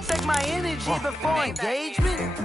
protect my energy before engagement.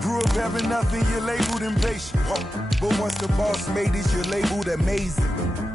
Grew up having nothing, you're labeled impatient. But once the boss made it, you're labeled amazing.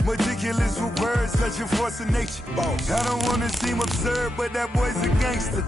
Meticulous with words, such a force of nature. I don't wanna seem absurd, but that boy's a gangster.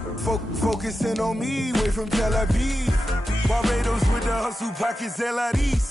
Focusing on me, way from Tel Aviv. Barbados with the hustle pockets, LIDs.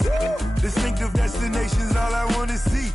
Distinctive destinations, all I wanna see.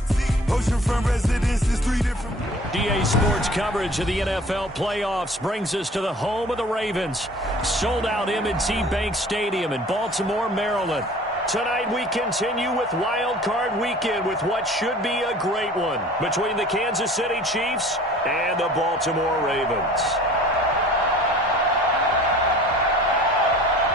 Oceanfront residences, 3 different... DA Sports coverage of the NFL playoffs brings us to the home of the Ravens. Sold out M&T Bank Stadium in Baltimore, Maryland. Tonight we continue with Wild Card Weekend with what should be a great one between the Kansas City Chiefs and the Baltimore Ravens.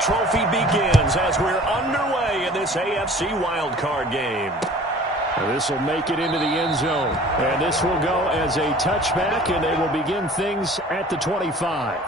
Trophy begins as we're underway in this AFC wildcard game. This will make it into the end zone. And this will go as a touchback, and they will begin things at the 25.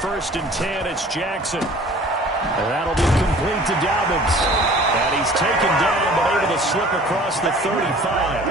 First and 10, it's Jackson. And that'll be complete to Dobbins. And he's taken down, but able to slip across the 35.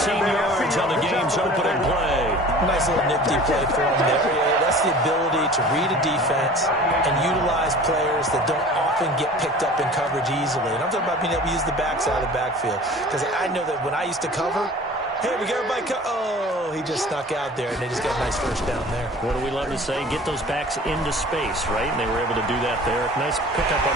13 yards on the game's opening play. Nice little nifty play for him there. That's the ability to read a defense and utilize players that don't often get picked up in coverage easily. And I'm talking about being able to use the backside of the backfield. Because I know that when I used to cover, hey, we got everybody oh, he just snuck out there, and they just got a nice first down there. What do we love to say? Get those backs into space, right? And they were able to do that there. Nice pickup on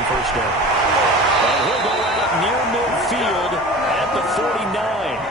first down. And he'll go out near midfield at the 49.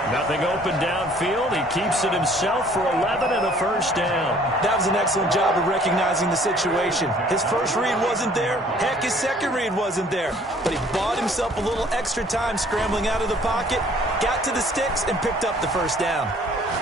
Nothing open downfield. He keeps it himself for 11 and a first down. That was an excellent job of recognizing the situation. His first read wasn't there. Heck, his second read wasn't there. But he bought himself a little extra time scrambling out of the pocket, got to the sticks, and picked up the first down.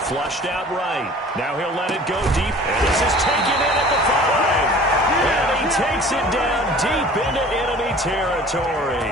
Flushed out right. Now he'll let it go deep. And this is taken in at the 5. And he takes it down deep into enemy territory.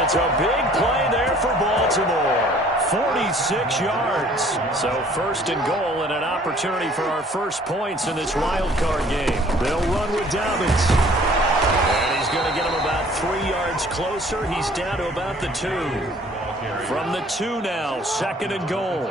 It's a big play there for Baltimore. 46 yards. So first and goal and an opportunity for our first points in this wild card game. They'll run with Dobbins. And he's going to get him about 3 yards closer. He's down to about the 2. From the 2 now, second and goal.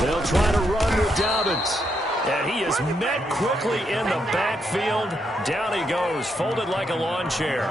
They'll try to run with Dobbins. And he is met quickly in the backfield. Down he goes, folded like a lawn chair.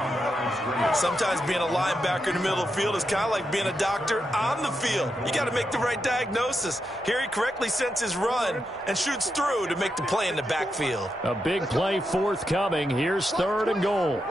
Sometimes being a linebacker in the middle of the field is kind of like being a doctor on the field. You got to make the right diagnosis. Here he correctly sends his run and shoots through to make the play in the backfield. A big play forthcoming. Here's third and goal.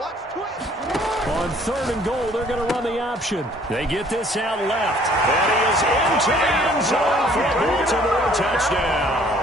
On third and goal, they're going to run the option. They get this out left. And he is into the end zone for a Baltimore touchdown.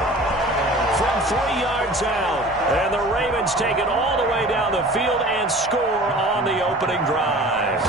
From 3 yards out. And the Ravens take it all the way down the field and score on the opening drive.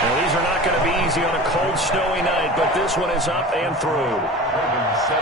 Now, these are not going to be easy on a cold, snowy night, but this one is up and through. Ravens 7,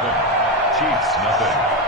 Chiefs nothing.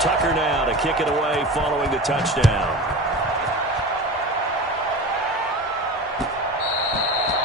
Tucker now to kick it away following the touchdown.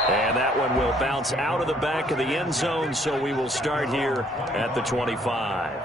And that one will bounce out of the back of the end zone, so we will start here at the 25.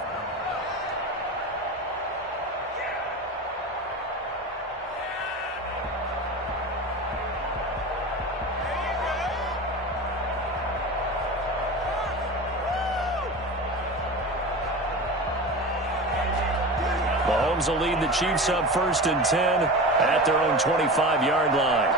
Mahomes will lead the Chiefs up 1st and 10 at their own 25-yard line.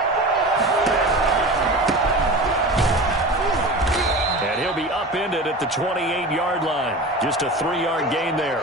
And he'll be upended at the 28-yard line. Just a 3-yard gain there.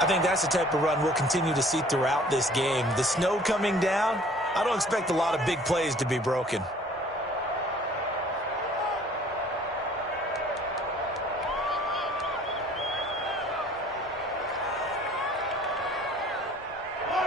I think that's the type of run we'll continue to see throughout this game. The snow coming down, I don't expect a lot of big plays to be broken.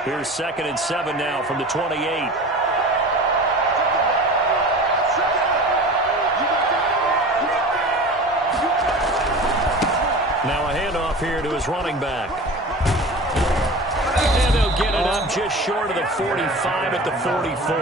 Here's 2nd and 7 now from the 28. Now a handoff here to his running back. And they'll get it up just short of the 45 at the 44.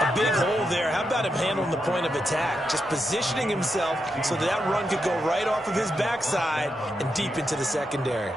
A big hole there. How about him handling the point of attack? Just positioning himself so that run could go right off of his backside and deep into the secondary.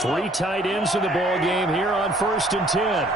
Three tight ends in the ball game here on 1st and 10.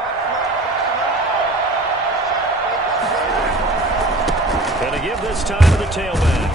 Gonna give this time to the tailback.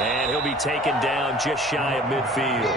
And he'll be taken down just shy of midfield.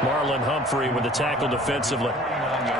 Marlon Humphrey with the tackle defensively.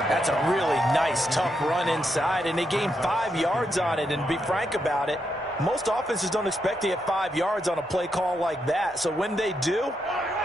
That's a really nice, tough run inside, and they gained 5 yards on it. And to be frank about it, most offenses don't expect to get 5 yards on a play call like that. So when they do,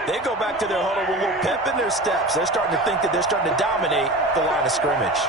they go back to their huddle with a little pep in their steps. They're starting to think that they're starting to dominate the line of scrimmage.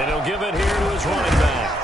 And he'll give it here to his running back.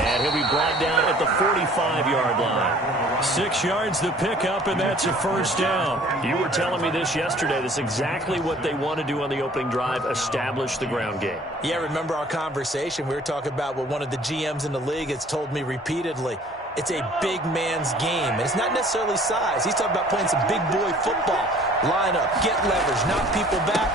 And he'll be brought down at the 45-yard line. 6 yards to pick up, and that's a 1st down. You were telling me this yesterday. That's exactly what they want to do on the opening drive, establish the ground game. Yeah, remember our conversation? We were talking about what one of the GMs in the league has told me repeatedly. It's a big man's game, and it's not necessarily size. He's talking about playing some big boy football. Line up, get leverage, knock people back,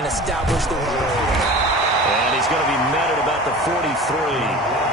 and establish the run. And he's going to be met at about the 43.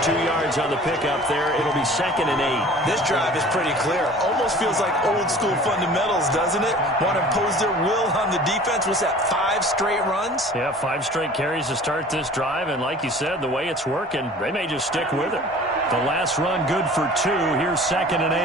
2 yards on the pickup there. It'll be 2nd and 8. This drive is pretty clear. Almost feels like old school fundamentals, doesn't it? Want to impose their will on the defense. Was that 5 straight runs? Yeah, 5 straight carries to start this drive. And like you said, the way it's working, they may just stick with it. The last run good for 2. Here's 2nd and 8.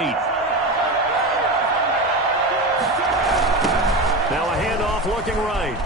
Now a handoff looking right.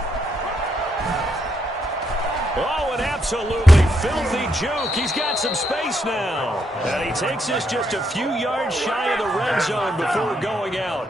Oh, an absolutely filthy juke. He's got some space now. And he takes this just a few yards shy of the red zone before going out.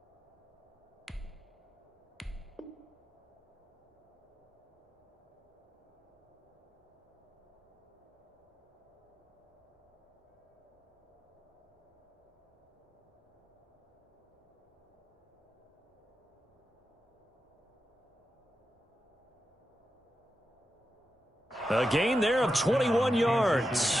A gain there of 21 yards.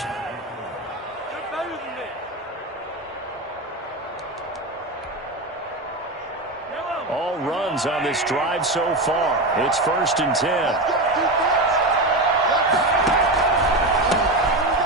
All runs on this drive so far. It's 1st and 10.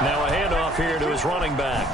Now a handoff here to his running back.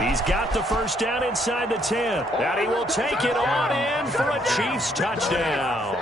He's got the 1st down inside the 10. And he will take it on in for a Chiefs touchdown.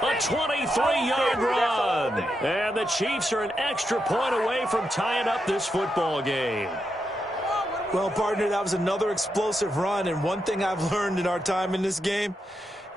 A 23-yard run. And the Chiefs are an extra point away from tying up this football game. Well, partner, that was another explosive run. And one thing I've learned in our time in this game,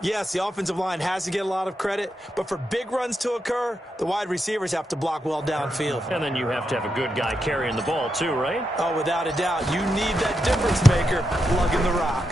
yes, the offensive line has to get a lot of credit, but for big runs to occur, the wide receivers have to block well downfield. And then you have to have a good guy carrying the ball too, right? Oh, without a doubt. You need that difference maker lugging the rock.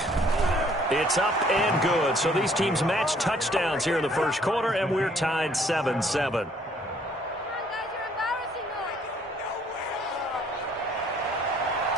It's up and good. So these teams match touchdowns here in the first quarter, and we're tied 7-7.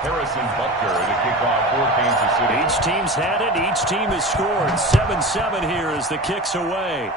Harrison Butker to kick off for Kansas City. Each team's had it. Each team has scored. 7-7 here as the kick's away.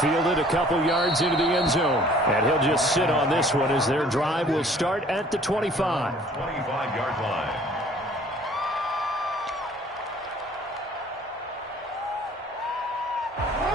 Fielded a couple yards into the end zone. And he'll just sit on this one as their drive will start at the 25. 25-yard line.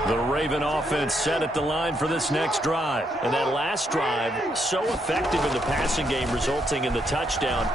The Raven offense set at the line for this next drive. And that last drive, so effective in the passing game, resulting in the touchdown.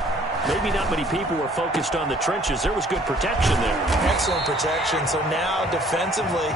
Maybe not many people were focused on the trenches. There was good protection there. Excellent protection. So now, defensively,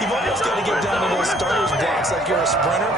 you've almost got to get down to those starters blocks like you're a sprinter.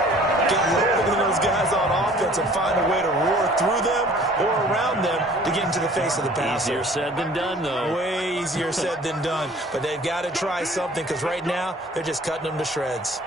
Get lower than those guys on offense and find a way to roar through them or around them to get into the face of the passer. Easier said than done, though. Way easier said than done. But they've got to try something because right now, they're just cutting them to shreds.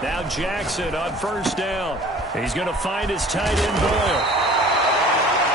Now Jackson on first down. He's going to find his tight end, Boyle.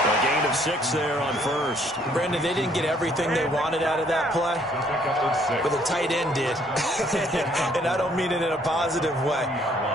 A gain of 6 there on first. Brendan, they didn't get everything they wanted out of that play, but the tight end did. And I don't mean it in a positive way.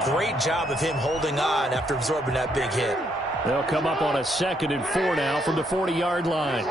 Great job of him holding on after absorbing that big hit. They'll come up on a 2nd and 4 now from the 40-yard line.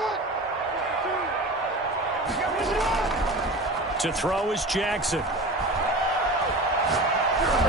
To throw is Jackson.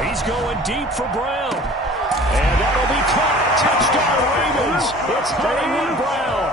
He's going deep for Brown. And that'll be caught. Touchdown Ravens. It's Hollywood Brown.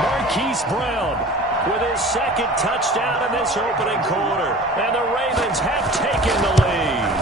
Marquise Brown with his 2nd touchdown in this opening quarter. And the Ravens have taken the lead.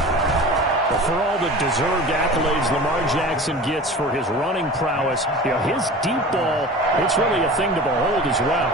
Well, for all the deserved accolades Lamar Jackson gets for his running prowess, his deep ball, it's really a thing to behold as well.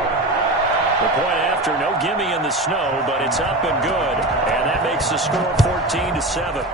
The point after, no gimme in the snow, but it's up and good. And that makes the score 14-7.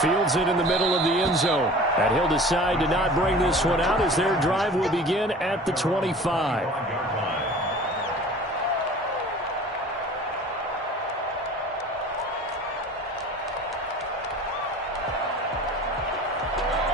Fields it in the middle of the end zone. And he'll decide to not bring this one out as their drive will begin at the 25.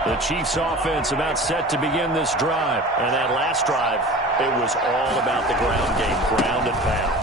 The Chiefs offense about set to begin this drive. And that last drive, it was all about the ground game, ground and pound.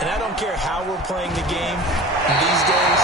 And I don't care how we're playing the game these days,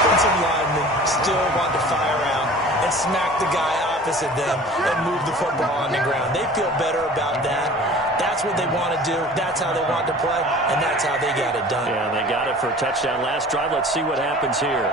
offensive linemen still want to fire out and smack the guy opposite them and move the football on the ground. They feel better about that. That's what they want to do. That's how they want to play, and that's how they got it done. Yeah, they got it for a touchdown last drive. Let's see what happens here.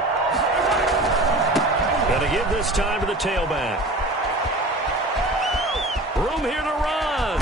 Going to give this time to the tailback. Room here to run.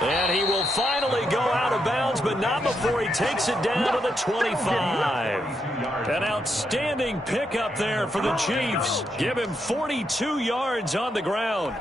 And he will finally go out of bounds, but not before he takes it down to the 25. An outstanding pickup there for the Chiefs. Give him 42 yards on the ground.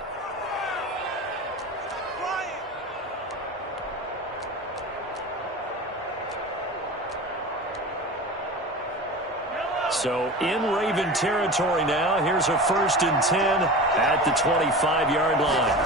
So in Raven territory now. Here's a 1st and 10 at the 25-yard line.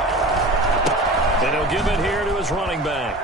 And he'll give it here to his running back.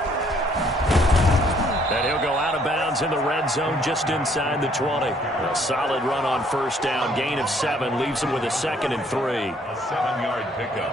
And he'll go out of bounds in the red zone just inside the 20. A solid run on first down. Gain of 7 leaves him with a 2nd and 3. A 7-yard pickup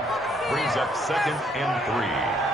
brings up 2nd and 3.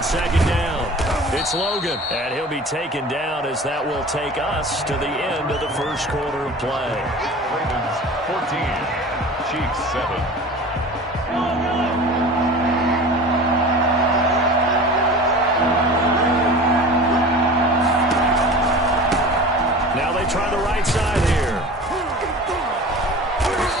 Second down, it's Logan, and he'll be taken down as that will take us to the end of the first quarter of play. Ravens 14, Chiefs 7. Now they try the right side here.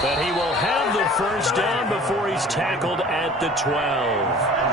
But he will have the first down before he's tackled at the 12.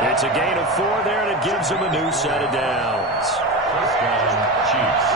It's a gain of 4 there, and it gives him a new set of downs. First down, Chiefs.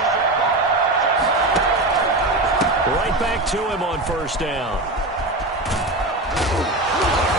Right back to him on first down.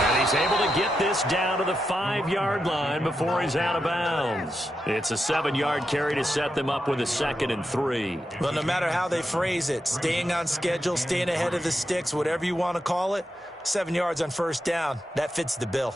And he's able to get this down to the 5-yard line before he's out of bounds. It's a 7-yard carry to set them up with a 2nd and 3. Well, no matter how they phrase it, staying on schedule, staying ahead of the sticks, whatever you want to call it, 7 yards on first down, that fits the bill.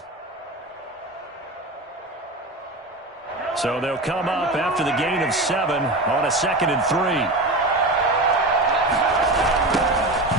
So they'll come up after the gain of 7 on a 2nd and 3.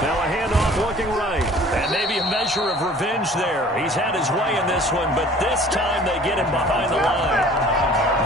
Now a handoff looking right. And maybe a measure of revenge there. He's had his way in this one, but this time they get him behind the line.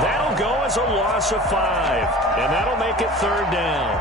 That'll go as a loss of 5. And that'll make it 3rd down.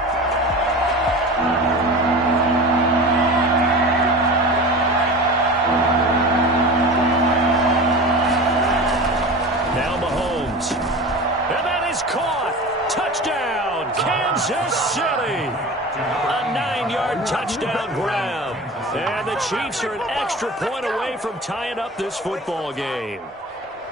Now Mahomes. And that is caught. Touchdown, Kansas City. A 9-yard touchdown grab. And the Chiefs are an extra point away from tying up this football game.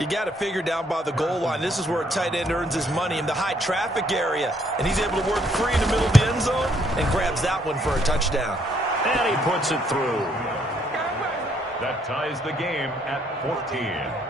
You got to figure down by the goal line. This is where a tight end earns his money in the high traffic area. And he's able to work free in the middle of the end zone and grabs that one for a touchdown. And he puts it through. That ties the game at 14.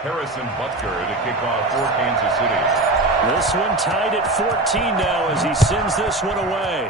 Harrison Butker to kick off for Kansas City. This one tied at 14 now as he sends this one away.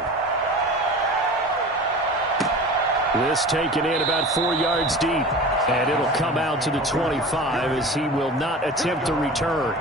This taken in about 4 yards deep. And it'll come out to the 25 as he will not attempt to return.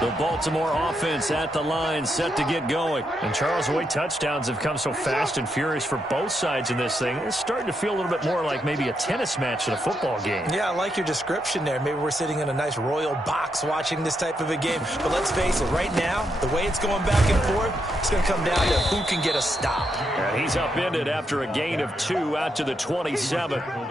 The Baltimore offense at the line, set to get going. And Charles, the way touchdowns have come so fast and furious for both sides in this thing, it's starting to feel a little bit more like maybe a tennis match than a football game. Yeah, I like your description there. Maybe we're sitting in a nice royal box watching this type of a game. But let's face it, right now, the way it's going back and forth, it's going to come down to who can get a stop. And he's upended after a gain of 2 out to the 27.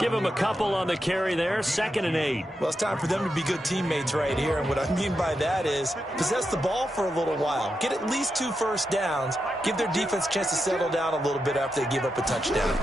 Give him a couple on the carry there, 2nd and 8. Well, it's time for them to be good teammates right here. And what I mean by that is possess the ball for a little while. Get at least 2 first downs. Give their defense a chance to settle down a little bit after they give up a touchdown.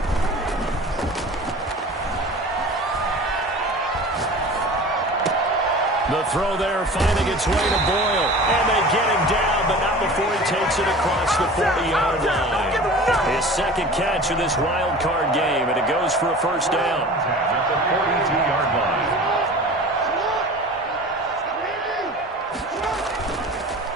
The throw there finding its way to Boyle. And they get him down, but not before he takes it across the 40-yard line. His 2nd catch of this wild card game, and it goes for a first down. At the 42-yard line.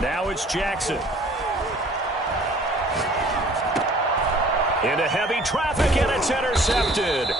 Now it's Jackson. Into heavy traffic, and it's intercepted.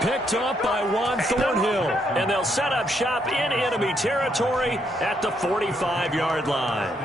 Picked up by Juan Thornhill. And they'll set up shop in enemy territory at the 45-yard line.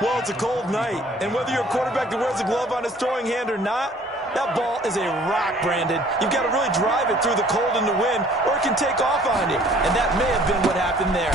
Well, it's a cold night, and whether you're a quarterback that wears a glove on his throwing hand or not, that ball is a rock, Brandon. You've got to really drive it through the cold and the wind, or it can take off on you. And that may have been what happened there.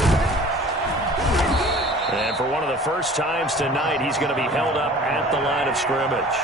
And for one of the first times tonight, he's going to be held up at the line of scrimmage.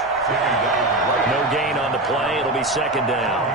No gain on the play. It'll be 2nd down.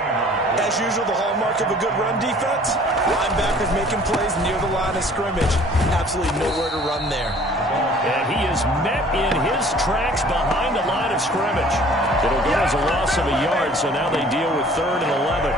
As usual, the hallmark of a good run defense, linebackers making plays near the line of scrimmage. Absolutely nowhere to run there. And he is met in his tracks behind the line of scrimmage. It'll go as a loss of a yard, so now they deal with 3rd and 11.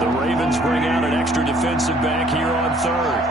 The Ravens bring out an extra defensive back here on 3rd.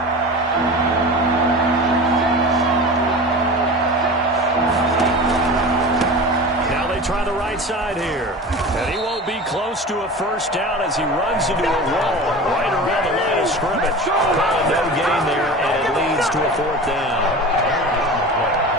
Now they try the right side here. And he won't be close to a first down as he runs into a wall right around the line of scrimmage. Calling no gain there, and it leads to a 4th down.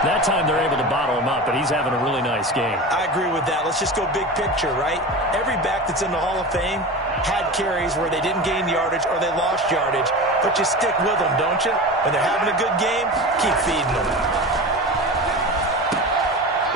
That time they're able to bottle him up, but he's having a really nice game. I agree with that. Let's just go big picture, right? Every back that's in the Hall of Fame had carries where they didn't gain yardage or they lost yardage, but you stick with them, don't you? When they're having a good game, keep feeding them.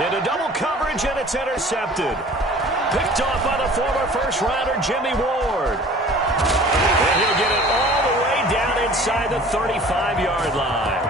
Into double coverage, and it's intercepted. Picked off by the former first-rounder Jimmy Ward. And he'll get it all the way down inside the 35-yard line.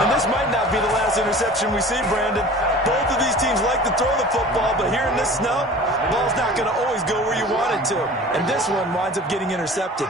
And this might not be the last interception we see, Brandon. Both of these teams like to throw the football, but here in this snow, the ball's not going to always go where you want it to. And this one winds up getting intercepted.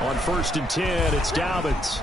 On 1st and 10, it's Dobbins.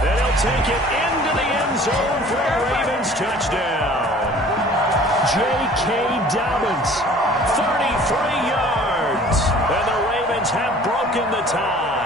And he'll take it into the end zone for a Ravens touchdown. J.K. Dobbins, 33 yards. And the Ravens have broken the tie.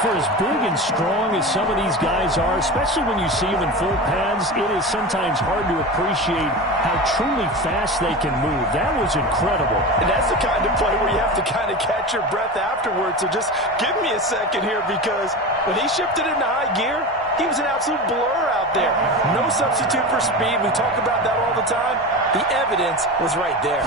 For as big and strong as some of these guys are, especially when you see them in full pads, it is sometimes hard to appreciate how truly fast they can move. That was incredible. And that's the kind of play where you have to kind of catch your breath afterwards. So just give me a second here, because when he shifted into high gear, he was an absolute blur out there. No substitute for speed. We talk about that all the time. The evidence was right there.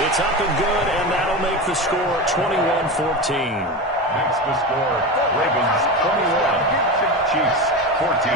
It's up and good, and that'll make the score 21-14. Makes the score Ravens 21, Chiefs 14.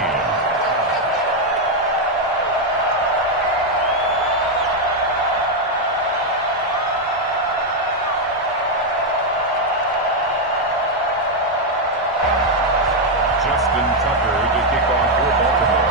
Justin Tucker to kick off for Baltimore.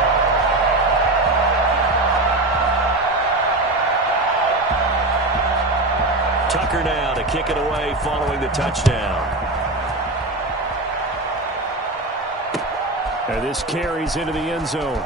Tucker now to kick it away following the touchdown. And this carries into the end zone.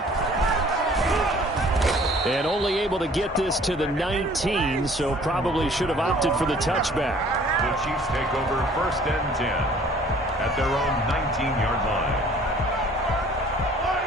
And only able to get this to the 19, so probably should have opted for the touchback. The Chiefs take over 1st and 10 at their own 19-yard line.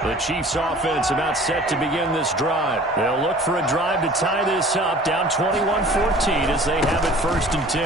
The Chiefs offense about set to begin this drive. They'll look for a drive to tie this up, down 21-14 as they have it 1st and 10.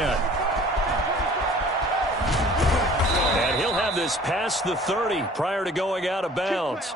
And he'll have this past the 30 prior to going out of bounds.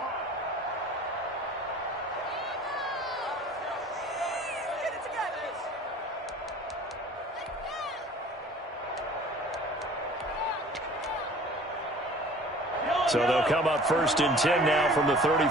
So they'll come up 1st and 10 now from the 33.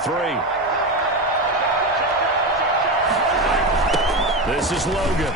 This is Logan.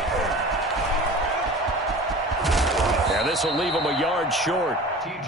And this will leave him a yard short.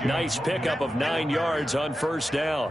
Nice pickup of 9 yards on 1st down.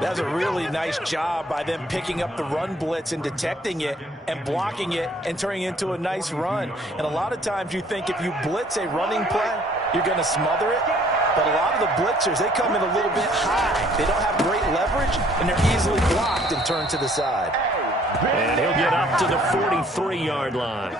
That's a really nice job by them picking up the run blitz and detecting it and blocking it and turning it into a nice run. And a lot of times you think if you blitz a running play, you're going to smother it. But a lot of the blitzers, they come in a little bit high. They don't have great leverage, and they're easily blocked and turned to the side. And he'll get up to the 43-yard line.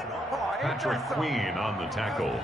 Patrick Queen on the tackle.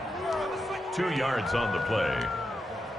2 yards on the play.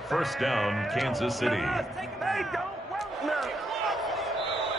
1st down, Kansas City.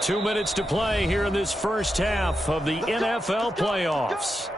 2 minutes to play here in this first half of the NFL playoffs.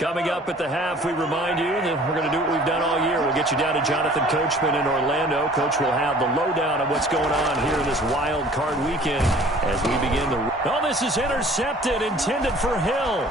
Coming up at the half, we remind you that we're going to do what we've done all year. We'll get you down to Jonathan Coachman in Orlando. Coach will have the lowdown of what's going on here in this wild card weekend as we begin the... Oh, this is intercepted, intended for Hill.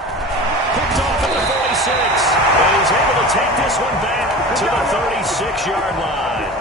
Picked off at the 46. And he's able to take this one back to the 36-yard line.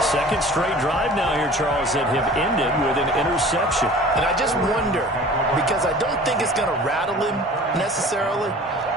Second straight drive now here, Charles, that have ended with an interception. And I just wonder, because I don't think it's going to rattle him necessarily,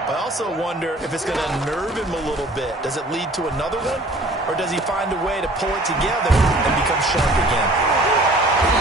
but I also wonder if it's going to nerve him a little bit. Does it lead to another one? Or does he find a way to pull it together and become sharp again?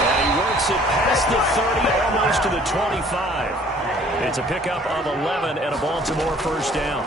And he works it past the 30, almost to the 25. It's a pickup of 11 and a Baltimore 1st down.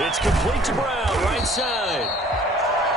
It's complete to Brown, right side.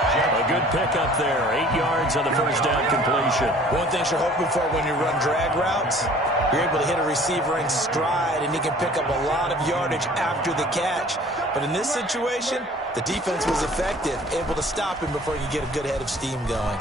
A good pickup there. 8 yards on the 1st down completion. One thing you're hoping for when you run drag routes, you're able to hit a receiver in stride, and he can pick up a lot of yardage after the catch. But in this situation, the defense was effective, able to stop him before he could get a good head of steam going.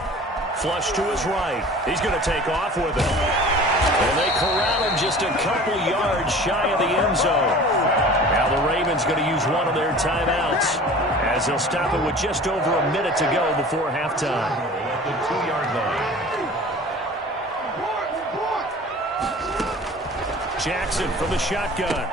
Flush to his right. He's going to take off with it. And they corral him just a couple yards shy of the end zone. Now the Ravens going to use one of their timeouts as they'll stop it with just over a minute to go before halftime. At the 2-yard line. Jackson from the shotgun.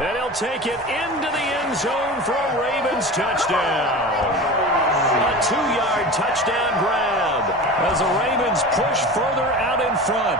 And he'll take it into the end zone for a Ravens touchdown. A 2-yard touchdown grab as the Ravens push further out in front.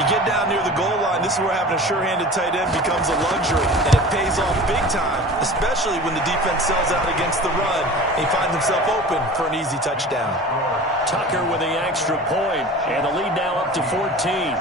You get down near the goal line, this is where having a sure-handed tight end becomes a luxury, and it pays off big time, especially when the defense sells out against the run, and He finds himself open for an easy touchdown. Tucker with the extra point, and the lead now up to 14.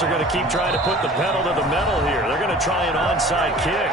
They're going to keep trying to put the pedal to the metal here. They're going to try an onside kick.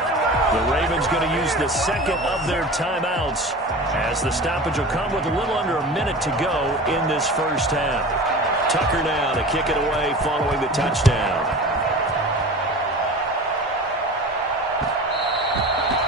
The Ravens going to use the second of their timeouts as the stoppage will come with a little under a minute to go in this first half. Tucker now to kick it away following the touchdown.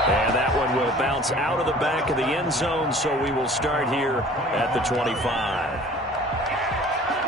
And that one will bounce out of the back of the end zone, so we will start here at the 25.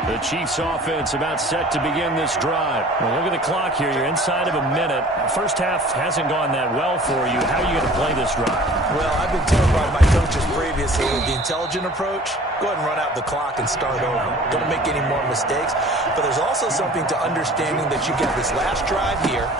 The Chiefs offense about set to begin this drive. Well, look at the clock here. You're inside of a minute. The first half hasn't gone that well for you. How are you going to play this drive? Well, I've been told by my coaches previously with the intelligent approach, go ahead and run out the clock and start over. Don't make any more mistakes. But there's also something to understanding that you get this last drive here.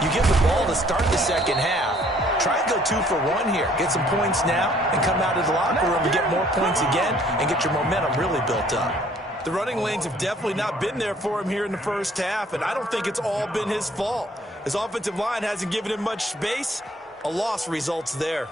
You get the ball to start the second half. Try and go 2 for 1 here. Get some points now and come out of the locker room and get more points again and get your momentum really built up. The running lanes have definitely not been there for him here in the first half, and I don't think it's all been his fault. His offensive line hasn't given him much space. A loss results there.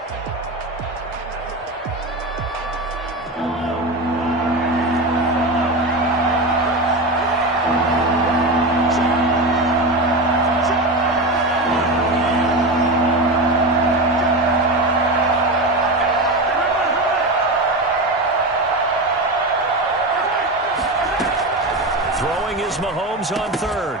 Mahomes on third.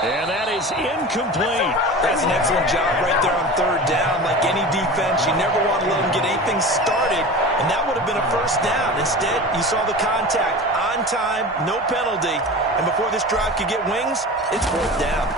And that is incomplete. That's an excellent job right there on third down. Like any defense, you never want to let them get anything started, and that would have been a first down. Instead, you saw the contact on time, no penalty, and before this drive could get wings, it's fourth down.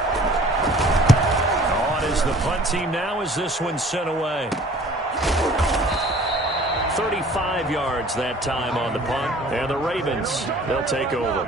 On is the punt team now as this one's sent away. 35 yards that time on the punt, and the Ravens, they'll take over.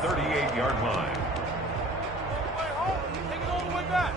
38-yard line. Take it all the way back.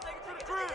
Take it to the crib.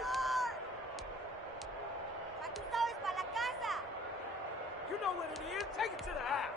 You know what it is. Take it to the house.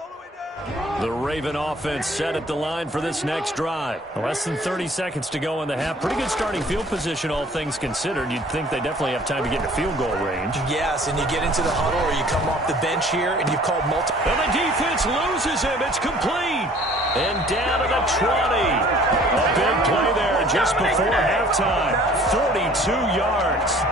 All the way down. The Raven offense set at the line for this next drive. Less than 30 seconds to go in the half. Pretty good starting field position, all things considered. You'd think they definitely have time to get into field goal range. Yes, and you get into the huddle or you come off the bench here and you've called multiple. And the defense loses him. It's complete. And down to the 20. A big play there just before halftime. 42 yards.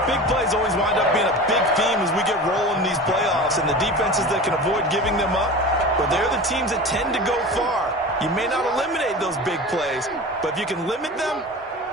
Big plays always wind up being a big theme as we get rolling these playoffs, and the defenses that can avoid giving them up, well, they're the teams that tend to go far. You may not eliminate those big plays, but if you can limit them,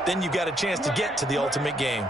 then you've got a chance to get to the ultimate game.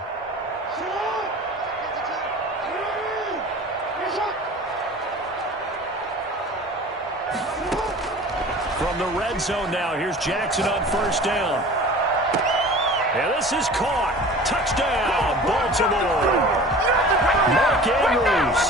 From the red zone now, here's Jackson on first down. And this is caught. Touchdown, Baltimore. Mark Andrews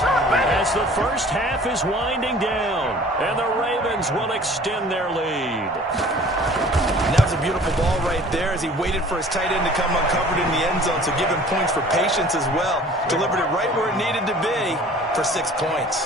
as the first half is winding down, and the Ravens will extend their lead. And that was a beautiful ball right there as he waited for his tight end to come uncovered in the end zone, so give him points for patience as well. Delivered it right where it needed to be for 6 points.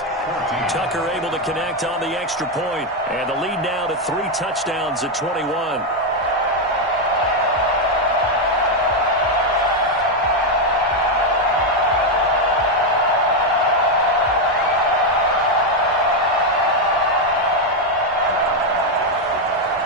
Tucker able to connect on the extra point, and the lead now to 3 touchdowns at 21.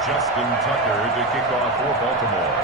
Justin Tucker to kick off for Baltimore.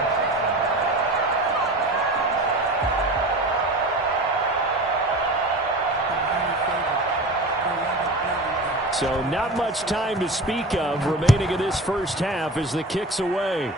So not much time to speak of remaining in this first half as the kick's away.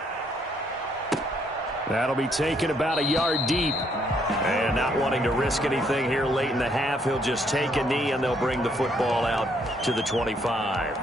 That'll be taken about a yard deep. And not wanting to risk anything here late in the half, he'll just take a knee and they'll bring the football out to the 25.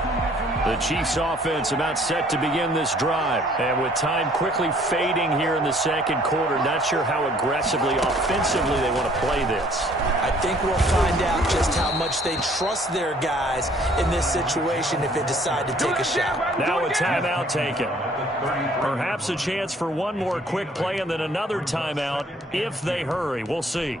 The Chiefs offense about set to begin this drive. And with time quickly fading here in the second quarter, not sure how aggressively, offensively they want to play this. I think we'll find out just how much they trust their guys in this situation if they decide to take a shot. Now a timeout taken. Perhaps a chance for one more quick play and then another timeout if they hurry. We'll see.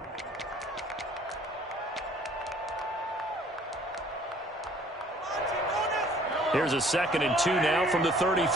Here's a 2nd and 2 now from the 33.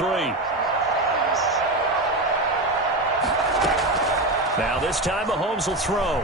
Now this time Mahomes will throw.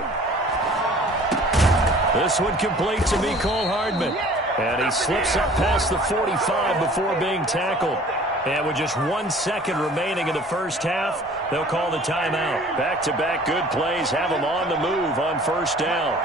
This one complete to Mecole Hardman. And he slips up past the 45 before being tackled. And with just 1 second remaining in the first half, they'll call the timeout. Back-to-back good plays have them on the move on first down.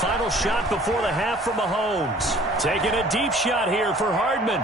Final shot before the half from Mahomes. Taking a deep shot here for Hardman.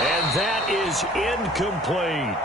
And that is incomplete.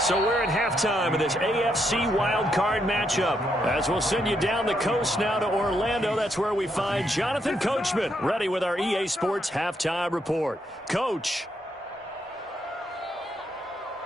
So we're at halftime of this AFC wildcard matchup. As we'll send you down the coast now to Orlando, that's where we find Jonathan Coachman, ready with our EA Sports Halftime Report. Coach.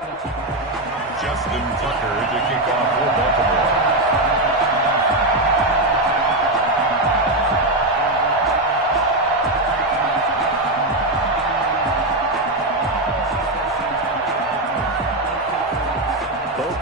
Justin Tucker to kick off for Baltimore.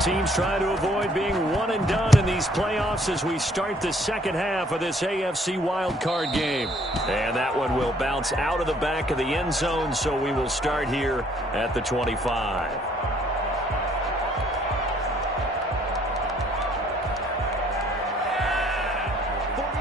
Teams trying to avoid being one and done in these playoffs as we start the second half of this AFC wildcard game. And that one will bounce out of the back of the end zone, so we will start here at the 25.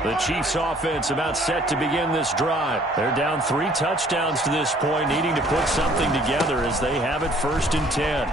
The Chiefs offense about set to begin this drive. They're down 3 touchdowns to this point, needing to put something together as they have it 1st and 10.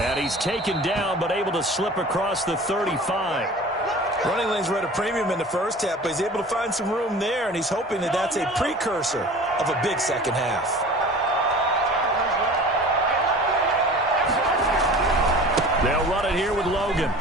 And he's taken down, but able to slip across the 35. Running lanes were at a premium in the first half, but he's able to find some room there, and he's hoping that that's a precursor of a big second half. They'll run it here with Logan.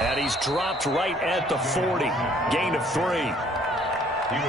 And he's dropped right at the 40. Gain of 3.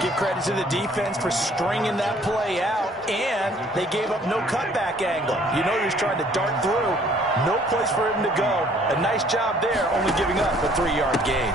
Give credit to the defense for stringing that play out, and they gave up no cutback angle. You know he was trying to dart through. No place for him to go. A nice job there, only giving up a 3-yard gain.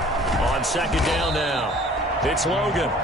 On 2nd down now, it's Logan.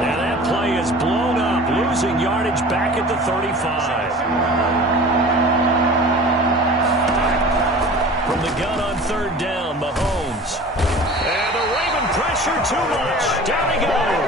And that play is blown up, losing yardage back at the 35. From the gun on 3rd down, Mahomes. And the Raven pressure too much. Down he goes.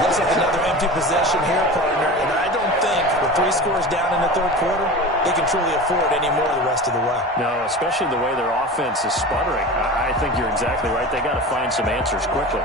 Looks like another empty possession here, partner, and I don't think with 3 scores down in the 3rd quarter, they can truly afford any more the rest of the way. No, especially the way their offense is sputtering. I think you're exactly right. They got to find some answers quickly.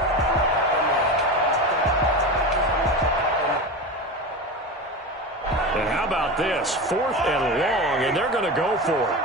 And how about this? 4th and long, and they're going to go for it.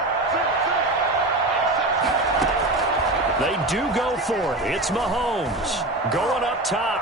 They do go for it. It's Mahomes going up top.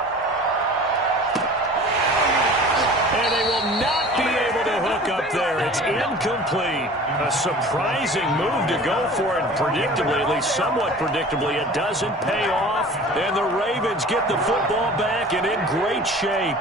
And they will not be able to hook up there. It's incomplete. A surprising move to go for it. Predictably, at least somewhat predictably, it doesn't pay off. And the Ravens get the football back and in great shape.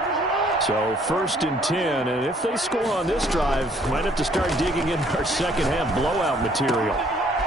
So 1st and 10, and if they score on this drive, might have to start digging in our second half blowout material.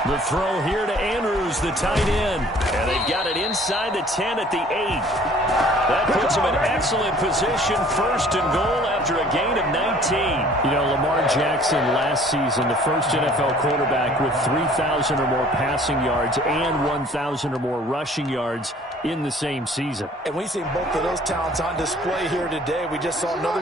The throw here to Andrews, the tight end. And they've got it inside the 10 at the 8. That puts them in excellent position, 1st and goal after a gain of 19. You know, Lamar Jackson last season, the first NFL quarterback with 3,000 or more passing yards and 1,000 or more rushing yards in the same season. And we've seen both of those talents on display here today. We just saw another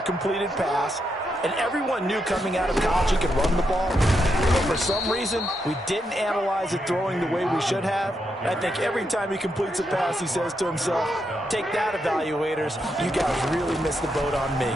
completed pass. And everyone knew coming out of college he could run the ball. But for some reason, we didn't analyze it throwing the way we should have. I think every time he completes a pass, he says to himself, take that, evaluators. You guys really missed the boat on me.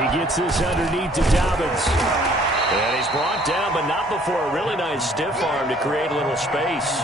He gets this underneath to Dobbins. And he's brought down, but not before a really nice stiff arm to create a little space.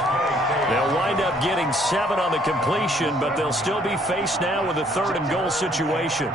They'll wind up getting 7 on the completion, but they'll still be faced now with a 3rd and goal situation.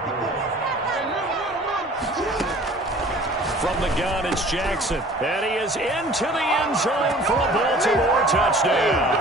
From the gun, it's Jackson. And he is into the end zone for a Baltimore touchdown.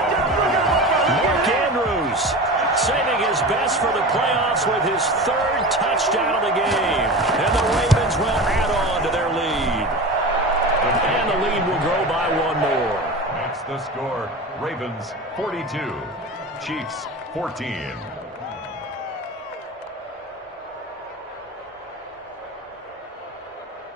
Mark Andrews saving his best for the playoffs with his third touchdown of the game. And the Ravens will add on to their lead. And the lead will grow by one more. That's the score. Ravens 42, Chiefs 14.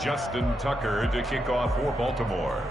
Justin Tucker to kick off for Baltimore.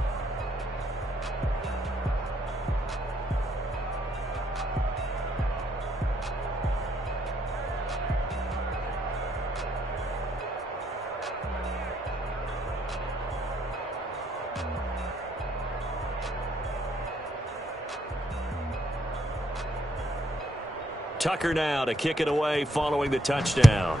Tucker now to kick it away following the touchdown.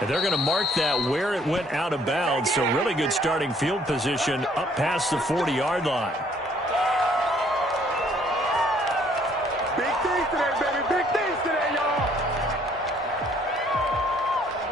And they're going to mark that where it went out of bounds. So really good starting field position up past the 40-yard line. Big things today, baby. Big things today, y'all.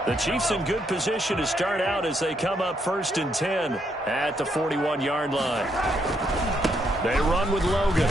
The Chiefs in good position to start out as they come up 1st and 10 at the 41-yard line. They run with Logan.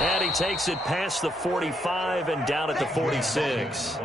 And he takes it past the 45 and down at the 46.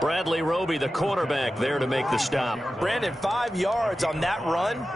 Bradley Roby, the quarterback, there to make the stop. Brandon, 5 yards on that run.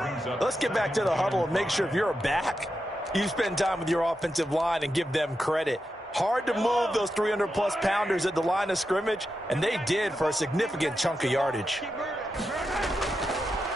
Let's get back to the huddle and make sure if you're a back, you spend time with your offensive line and give them credit. Hard to move those 300-plus pounders at the line of scrimmage, and they did for a significant chunk of yardage.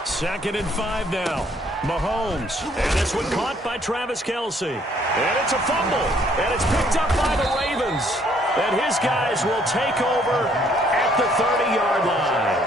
2nd and 5 now. Mahomes, and this one caught by Travis Kelce. And it's a fumble, and it's picked up by the Ravens. And his guys will take over at the 30-yard line.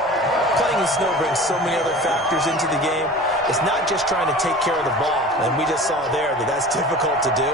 Playing in snow brings so many other factors into the game. It's not just trying to take care of the ball, and we just saw there that that's difficult to do,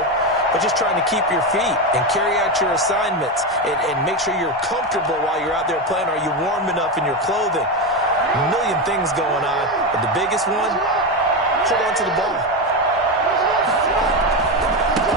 but just trying to keep your feet and carry out your assignments and make sure you're comfortable while you're out there playing. Are you warm enough in your clothing? A million things going on, but the biggest one, hold on to the ball.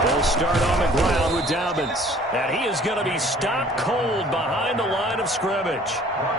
They'll start on the ground with Dobbins. And he is going to be stopped cold behind the line of scrimmage.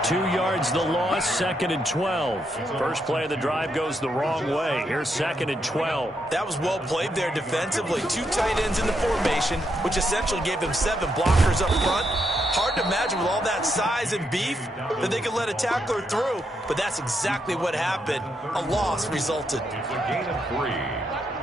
2 yards the loss, 2nd and 12. First play of the drive goes the wrong way. Here's 2nd and 12. That was well played there defensively. 2 tight ends in the formation, which essentially gave them 7 blockers up front. Hard to imagine with all that size and beef that they could let a tackler through, but that's exactly what happened. A loss resulted. It's a gain of 3.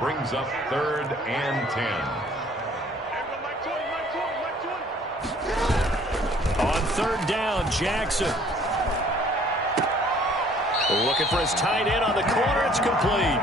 Brings up 3rd and 10. On 3rd down, Jackson. Looking for his tight end on the corner. It's complete.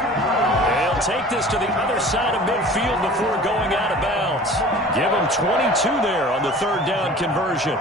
He'll take this to the other side of midfield before going out of bounds. Give him 22 there on the 3rd down conversion.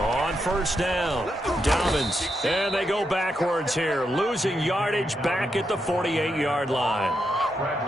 On 1st down, Dobbins. And they go backwards here, losing yardage back at the 48-yard line.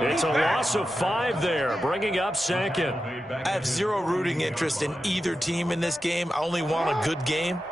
It's a loss of 5 there, bringing up 2nd. I have zero rooting interest in either team in this game. I only want a good game.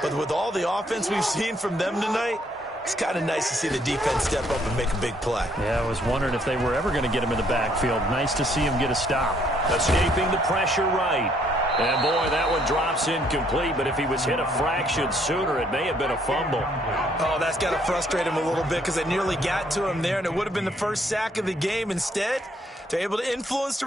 But with all the offense we've seen from them tonight, it's kind of nice to see the defense step up and make a big play. Yeah, I was wondering if they were ever going to get him in the backfield. Nice to see him get a stop. Escaping the pressure right. And, boy, that one drops incomplete, but if he was hit a fraction sooner, it may have been a fumble. Oh, that's got to frustrate him a little bit because they nearly got to him there, and it would have been the first sack of the game. Instead, they're able to influence the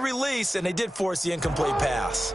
release, and they did force the incomplete pass.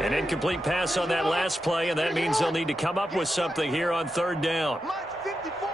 An incomplete pass on that last play, and that means they'll need to come up with something here on 3rd down. Mike 54.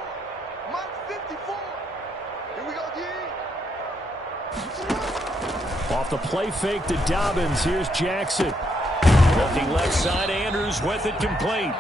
Mike 54. Here we go, D. Off the play fake to Dobbins. Here's Jackson. Looking left side, Andrews with it complete.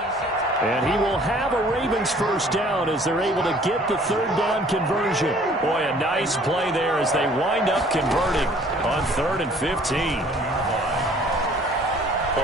And he will have a Ravens 1st down as they're able to get the 3rd down conversion. Boy, a nice play there as they wind up converting on 3rd and 15.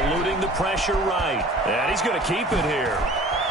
Eluding the pressure right. And he's going to keep it here.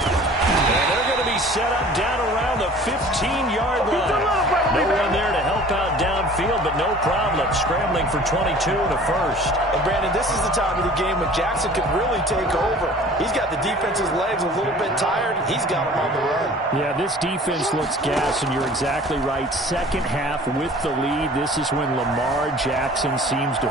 And they're going to be set up down around the 15-yard line. No one there to help out downfield, but no problem. Scrambling for 22 and a first. And, Brandon, this is the time of the game when Jackson could really take over. He's got the defense's legs a little bit tired. He's got him on the run. Yeah, this defense looks gas, and you're exactly right. Second half with the lead, this is when Lamar Jackson seems to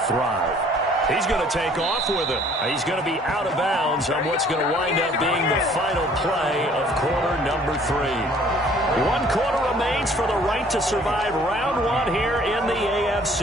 thrive. He's going to take off with it. He's going to be out of bounds on what's going to wind up being the final play of quarter number 3. 1 quarter remains for the right to survive round 1 here in the AFC.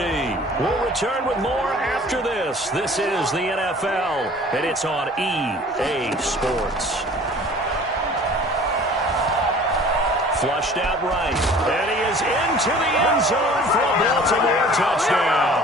We'll return with more after this. This is the NFL, and it's on EA Sports. Flushed out right, and he is into the end zone for a Baltimore touchdown.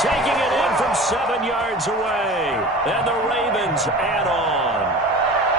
Taking it in from 7 yards away, and the Ravens add on.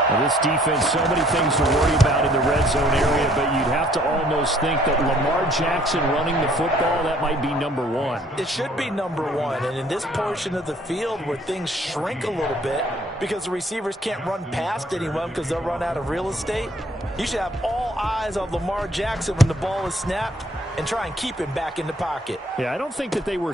Well, this defense, so many things to worry about in the red zone area, but you'd have to almost think that Lamar Jackson running the football, that might be number 1. It should be number 1, and in this portion of the field where things shrink a little bit because the receivers can't run past anyone because they'll run out of real estate, you should have all eyes on Lamar Jackson when the ball is snapped and try and keep him back in the pocket. Yeah, I don't think that they were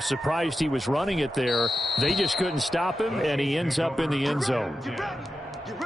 surprised he was running it there. They just couldn't stop him, and he ends up in the end zone.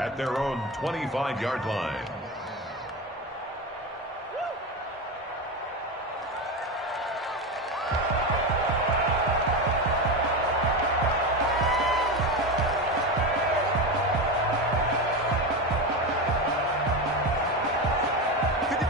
At their own 25-yard line.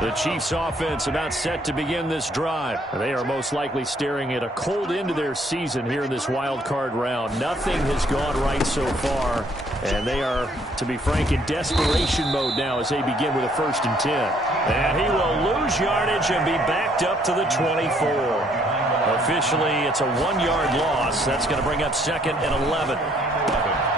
The Chiefs offense about set to begin this drive. They are most likely staring at a cold end to their season here in this wild card round. Nothing has gone right so far, and they are, to be frank, in desperation mode now as they begin with a 1st and 10. And he will lose yardage and be backed up to the 24. Officially, it's a 1-yard loss. That's going to bring up 2nd and 11.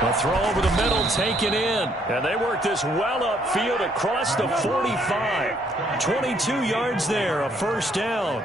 A throw over the middle, taken in. And they work this well upfield across the 45. 22 yards there, a 1st down.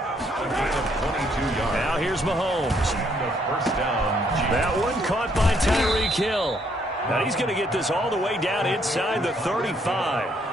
Now here's Mahomes. First down. That one caught by Tyreek Hill. Now he's going to get this all the way down inside the 35.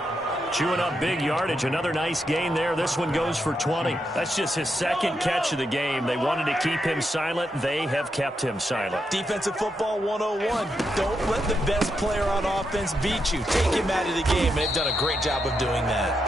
Chewing up big yardage. Another nice gain there. This one goes for 20. That's just his 2nd catch of the game. They wanted to keep him silent. They have kept him silent. Defensive football 101. Don't let the best player on offense beat you. Take him out of the game. They've done a great job of doing that.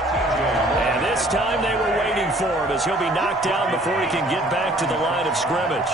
And this time they were waiting for him as he'll be knocked down before he can get back to the line of scrimmage.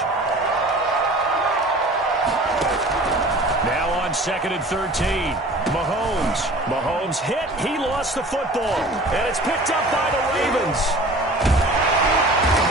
Now on 2nd and 13. Mahomes hit. He lost the football. And it's picked up by the Ravens.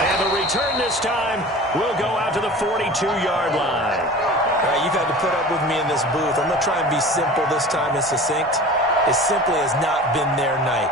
And the return this time will go out to the 42-yard line. All right, you've had to put up with me in this booth. I'm going to try and be simple this time and succinct. It simply has not been their night.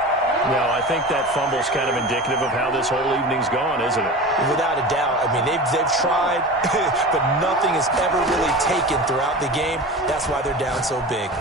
No, I think that fumble's kind of indicative of how this whole evening's gone, isn't it? Without a doubt. I mean, they've tried, but nothing has ever really taken throughout the game. That's why they're down so big.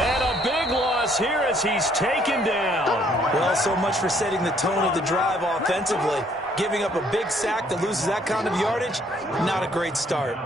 And a big loss here as he's taken down. Well, so much for setting the tone of the drive offensively. Giving up a big sack that loses that kind of yardage, not a great start.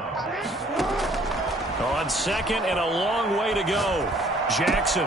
On 2nd and a long way to go. Jackson.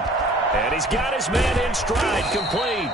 And he's got his man in stride, complete.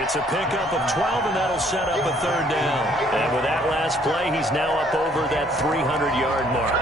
It's a pickup of 12, and that'll set up a 3rd down. And with that last play, he's now up over that 300-yard mark.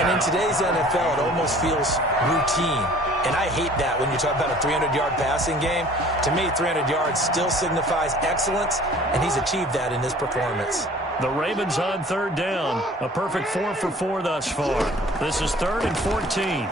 And in today's NFL, it almost feels routine. And I hate that when you talk about a 300-yard passing game. To me, 300 yards still signifies excellence, and he's achieved that in this performance. The Ravens on 3rd down. A perfect 4 for 4 thus far. This is 3rd and 14.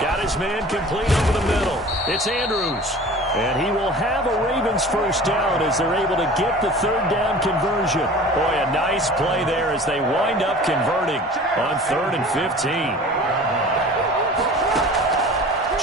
Got his man complete over the middle. It's Andrews. And he will have a Ravens 1st down as they're able to get the 3rd down conversion. Boy, a nice play there as they wind up converting on 3rd and 15.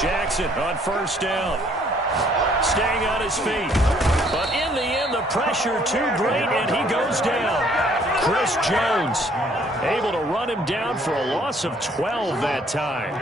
Jackson on 1st down. Staying on his feet. But in the end, the pressure too great, and he goes down. Chris Jones able to run him down for a loss of 12 that time.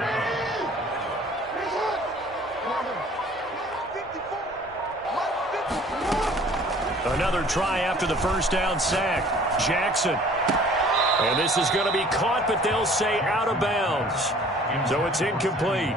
Another try after the 1st down sack. Jackson. And this is going to be caught, but they'll say out of bounds. So it's incomplete.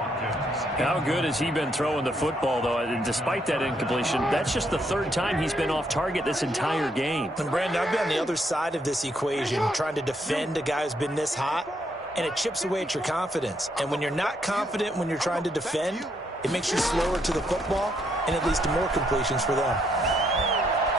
How good has he been throwing the football, though? And despite that incompletion, that's just the third time he's been off target this entire game. And Brandon, I've been on the other side of this equation, trying to defend a guy who's been this hot, and it chips away at your confidence. And when you're not confident when you're trying to defend, it makes you slower to the football, and it leads to more completions for them.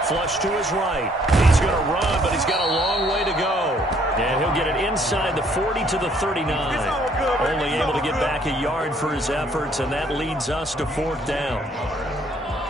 Flush to his right. He's going to run, but he's got a long way to go. And he'll get it inside the 40 to the 39. Only able to get back a yard for his efforts, and that leads us to fourth down.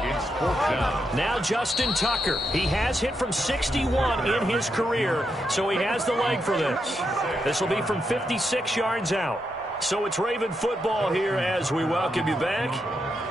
It's fourth down. Now Justin Tucker. He has hit from 61 in his career, so he has the leg for this. This will be from 56 yards out. So it's Raven football here as we welcome you back.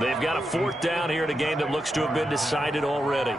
They've got a fourth down here in a game that looks to have been decided already.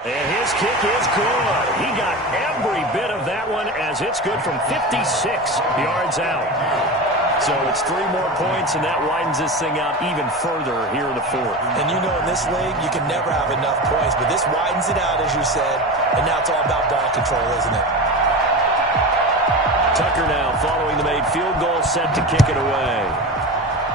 And his kick is good. He got every bit of that one as it's good from 56 yards out. So it's 3 more points, and that widens this thing out even further here in the fourth. And you know in this league, you can never have enough points, but this widens it out, as you said, and now it's all about ball control, isn't it? Tucker now following the made field goal, set to kick it away.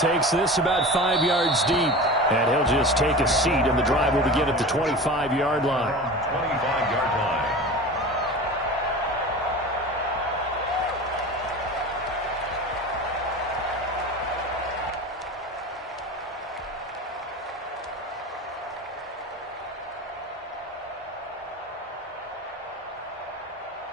Takes this about 5 yards deep. And he'll just take a seat, and the drive will begin at the 25-yard line. 25-yard line.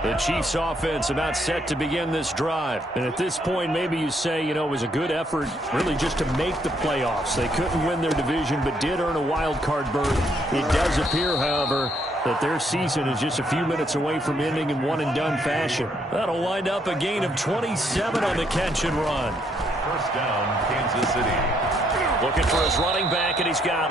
The Chiefs offense about set to begin this drive. And at this point, maybe you say, you know, it was a good effort really just to make the playoffs. They couldn't win their division but did earn a wild card berth. It does appear, however, that their season is just a few minutes away from ending in one-and-done fashion. That'll wind up a gain of 27 on the catch and run. First down, Kansas City. Looking for his running back, and he's got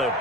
him.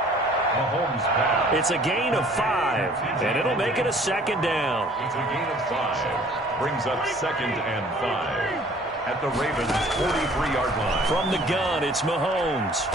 Mahomes pass. It's a gain of 5, and it'll make it a second down. It's a gain of 5. Brings up 2nd and 5 at the Ravens' 43-yard line. From the gun, it's Mahomes.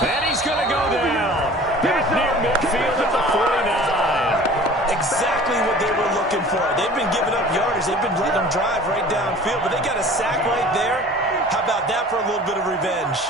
And he's going to go down. Back near midfield at the 49. Exactly what they were looking for. They've been giving up yardage. They've been letting them drive right downfield, but they got a sack right there. How about that for a little bit of revenge?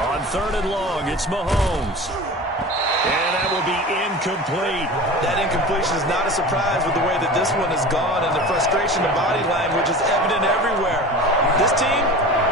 On 3rd and long, it's Mahomes. And that will be incomplete. That incompletion is not a surprise with the way that this one has gone, and the frustration of body language is evident everywhere. This team,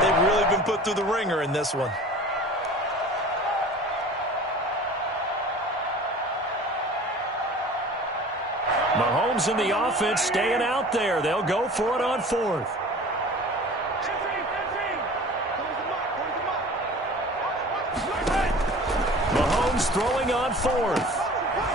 they've really been put through the ringer in this one. Mahomes and the offense staying out there. They'll go for it on 4th. Mahomes throwing on 4th.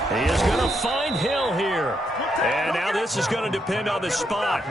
He is going to find Hill here. And now this is going to depend on the spot.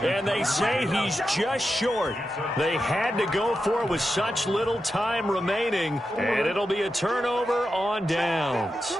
And they say he's just short. They had to go for it with such little time remaining. And it'll be a turnover on downs.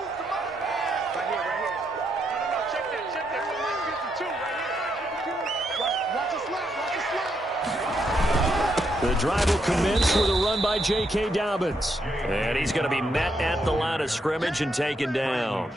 The drive will commence with a run by J.K. Dobbins. And he's going to be met at the line of scrimmage and taken down.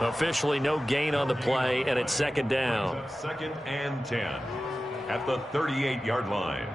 Officially no gain on the play, and it's 2nd down. 2nd and 10 at the 38-yard line.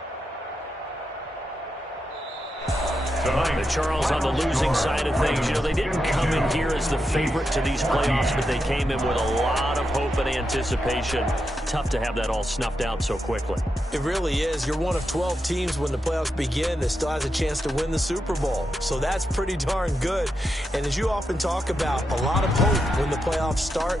The Charles on the losing side of things. You know, they didn't come in here as the favorite to these playoffs, but they came in with a lot of hope and anticipation. Tough to have that all snuffed out so quickly. It really is. You're one of 12 teams when the playoffs begin that still has a chance to win the Super Bowl. So that's pretty darn good. And as you often talk about, a lot of hope when the playoffs start.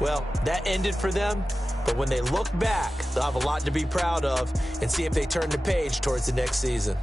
Well, that ended for them. But when they look back, they'll have a lot to be proud of and see if they turn the page towards the next season.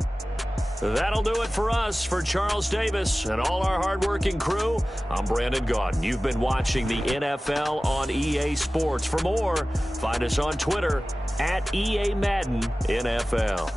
That'll do it for us. For Charles Davis and all our hardworking crew, I'm Brandon Gaudin. You've been watching the NFL on EA Sports. For more, find us on Twitter at EA Madden NFL.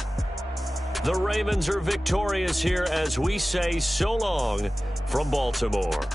The Ravens are victorious here as we say so long from Baltimore.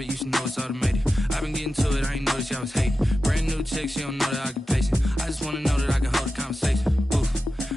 habit, you should know it's automated. I've been getting to it, I ain't noticed y'all was hating. Brand new chick, she don't know that I can pace it. I just wanna know that I can hold a conversation. Oof,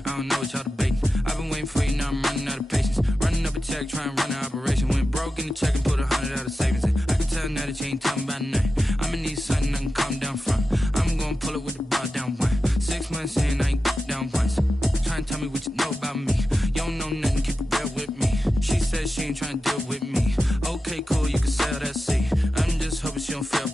I don't know what y'all debating. I've been waiting for you, now I'm running out of patience. Running up a check, trying to run an operation. Went broke in the check and put 100 out of savings in. I can tell now that you ain't talking about nothing. I'ma need something I can calm down from. I'm gonna pull it with the bar down one. 6 months in, I ain't down once. Trying to tell me what you know about me. You don't know nothing, keep it real with me. She says she ain't trying to deal with me. Okay, cool, you can sell that seat. I'm just hoping she don't fail.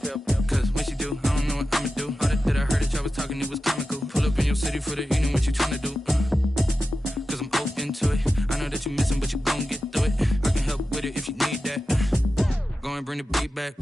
Cause when she do, I don't know what I'ma do. All that I heard that y'all was talking, it was comical. Pull up in your city for the evening, what you trying to do? Cause I'm open to it. I know that you missing, but you gon' get through it. I can help with it if you need that. Go and bring the beat back.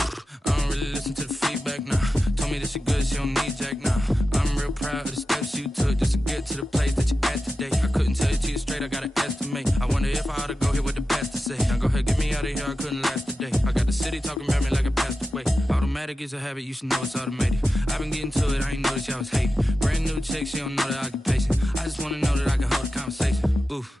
I don't really listen to the feedback, nah. Told me that she good, she don't need Jack, nah. I'm real proud of the steps you took just to get to the place that you at today. I couldn't tell you to you straight, I gotta estimate. I wonder if I ought to go here with the best to say. Now go ahead, get me out of here, I couldn't last today. I got the city talking about me like I passed away. Automatic is a habit, you should know it's automated. I've been getting to it, I ain't noticed y'all was hating. Brand new chick, she don't know that I can pace it. I just wanna know that I can hold a conversation. Oof,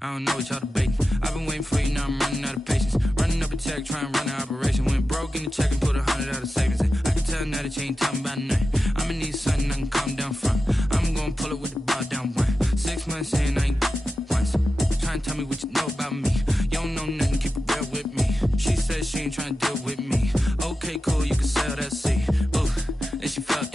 I don't know what y'all debating. I've been waiting for you, now I'm running out of patience. Running up a check, trying to run an operation. Went broke in the check and put 100 out of savings in. I can tell now that you ain't talking about nothing. I'ma need something I can calm down from. I'm gonna pull it with the bar down one. 6 months in, I ain't once. Trying to tell me what you know about me. You don't know nothing, keep it real with me. She says she ain't trying to deal with me. Okay, cool, you can sell that seat. Ooh, and she felt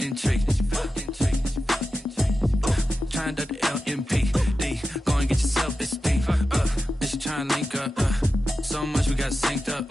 intrigued. Trying to the LMP. Go and get yourself esteem. And she trying to link up. So much we got synced up.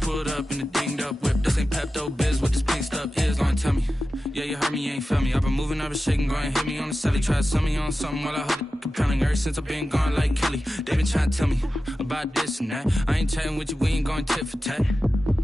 Pulled up in the dinged up whip. This ain't Pepto-Biz, what this pink stuff is. Long tell me. Yeah, you heard me, you ain't felt me. I've been moving, I've been shaking, go and hit me on the celly. Try to sum me on something while I hold it compelling. Ever since I've been gone like Kelly, they been trying to tell me about this and that. I ain't chatting with you, we ain't going tit for tat.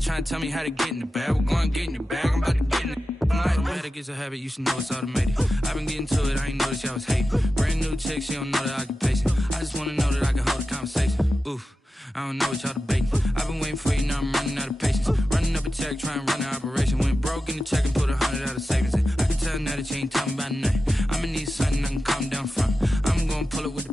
Trying to tell me how to get in the bag. We're going to get in the bag, I'm about to get in it. Automatic is a habit, you should know it's automated. I've been getting to it, I ain't noticed y'all was hating. Brand new chick, she don't know that I can pace it. I just wanna know that I can hold a conversation. Oof, I don't know what y'all debating. I've been waiting for you, now I'm running out of patience. Running up a check, trying to run an operation. Went broke in the check and put 100 out of savings in. I can tell now that you ain't talking about nothing. I'ma need something I can calm down from. I'm gonna pull it with the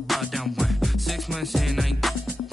bar down one. 6 months in, I ain't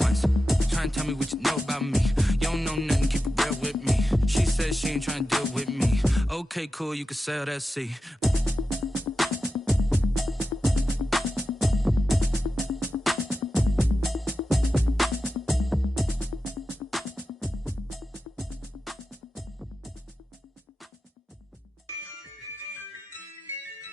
once. Trying to tell me what you know about me. You don't know nothing, keep it real with me. She says she ain't trying to deal with me. Okay, cool, you can sell that seat.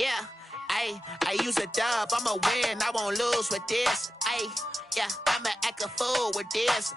Yeah, I use a dub, I'ma win, I won't lose with this. Yeah, I'ma act a fool with this.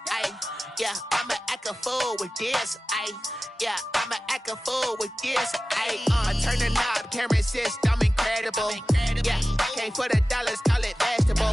Yeah, I'ma act a fool with this. Yeah, I'ma act a fool with this. I turn the knob, camera assist, I'm incredible. Yeah, came for the dollars, call it vegetable.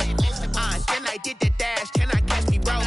Then I did the dash, can I catch me roll?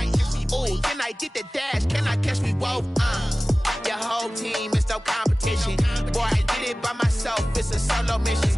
Ooh, then I did the dash, can I catch me roll? Your whole team is no competition. Boy, I did it by myself, it's a solo mission.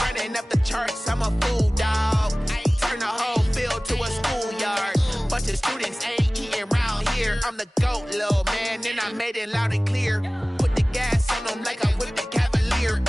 Running up the charts, I'm a fool, dog. Turn the whole field to a schoolyard. Bunch of students ain't eating round here. I'm the GOAT, little man, and I made it loud and clear. Put the gas on them like I whipped the Cavalier.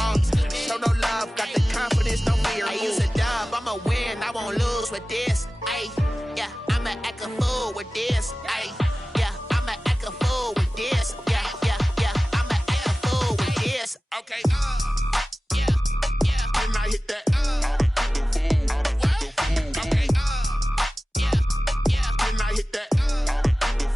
Show no love, got the confidence, no fear. I use a dub, I'ma win, I won't lose with this. Yeah, I'ma act a fool with this. Yeah, I'ma act a fool with this. Yeah, I'ma act a fool with this. Okay, yeah, and I hit that. Okay, yeah, and I hit that.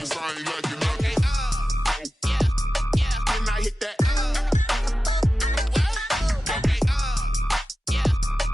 Cause I ain't like it. Okay, yeah, and I hit that. Okay,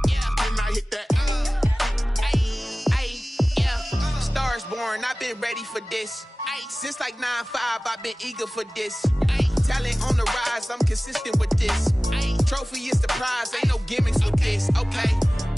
yeah, and I hit that. Yeah, Stars born, I've been ready for this. Since like 9-5, I've been eager for this. Talent on the rise, I'm consistent with this. Trophy is the prize, ain't no gimmicks with this. Okay,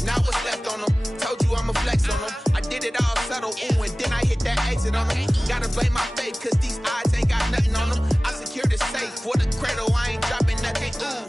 now what's left on them? Told you I'ma flex on them. I did it all subtle, ooh, and then I hit that exit on them. Gotta blame my faith, cause these odds ain't got nothing on them. I secured the safe for the cradle, I ain't dropping nothing, ooh.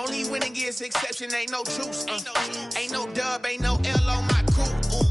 Only winning is exception, ain't no truce. Ain't no dub, ain't no L on my crew, ooh.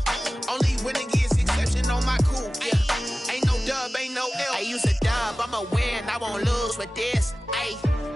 Only winning is exception on my crew, yeah. Ain't no dub, ain't no L. I use a dub, I'ma win, I won't lose with this.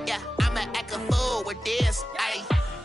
Yeah, I'ma act a fool with this.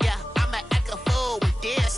Yeah, I'ma act a fool with this.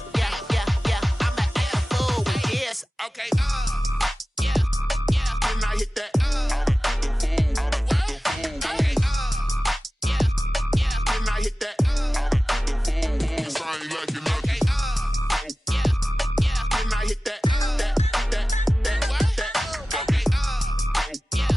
Okay, yeah, yeah. Then I hit that. Okay, yeah, yeah. Then I hit that. I ain't like it. Okay, yeah, yeah. Then I hit that. Okay, yeah,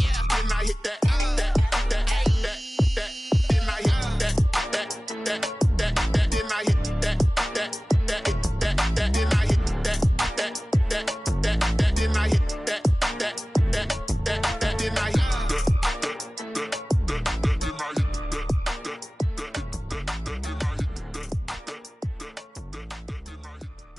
yeah. Then I hit that.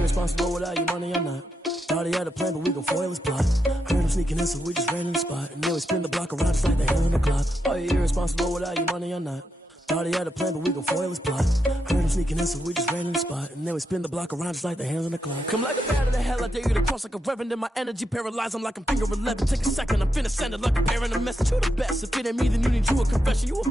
Responsible without your money or not. Thought he had a plan, but we gon' foil his plot. Heard him sneaking in, so we just ran in the spot. And then we spin the block around just like the hell in the clock. Are you irresponsible without your money or not? Thought he had a plan, but we gon' foil his plot. Heard him sneaking in, so we just ran in the spot. And then we spin the block around just like the hands on the clock. Come like a bat of the hell, I dare you to cross like a reverend. In my energy paralyzed, I'm like I'm finger 11. Take a second, I'm finna send it like a parent a message. You the best, if it ain't me, then you need you a confession. You a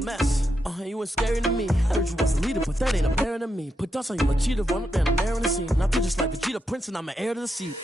mess, you ain't scary to me. Heard you was a leader, but that ain't apparent to me. Put dust on you like cheetah, run up down the air in the scene. And I feel just like Vegeta Prince, and I'm an heir to the seat.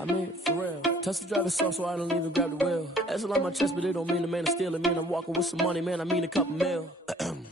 I mean, for real. Touch the driver's soft, so I don't even grab the wheel. That's on my chest, but it don't mean the man is stealing. Mean I'm walking with some money, man, I mean a couple mil.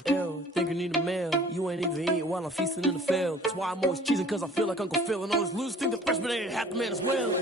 Ew, think you need a meal. You ain't even eating while I'm feasting in the field. That's why I'm always cheesing, cause I feel like Uncle Phil. And all this losers think the freshman ain't half the man as well.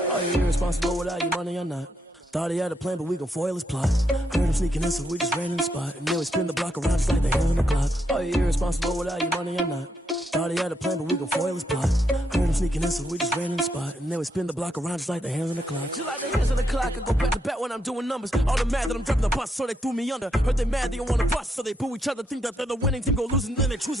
Are you irresponsible without your money or not? Thought he had a plan, but we gon' foil his plot. Heard him sneaking in, so we just ran in the spot. And then we spin the block around just like the hell in the clock. Are you irresponsible without your money or not? Thought he had a plan, but we gon' foil his plot. Heard him sneaking in, so we just ran in the spot. And then we spin the block around just like the hands on the clock. Just like the hands on the clock, I go back to back when I'm doing numbers. All the mad that I'm driving the bus, so they threw me under. Heard they mad, they don't wanna bust, so they boo each other. Think that they're the winning team, go losing, then they choose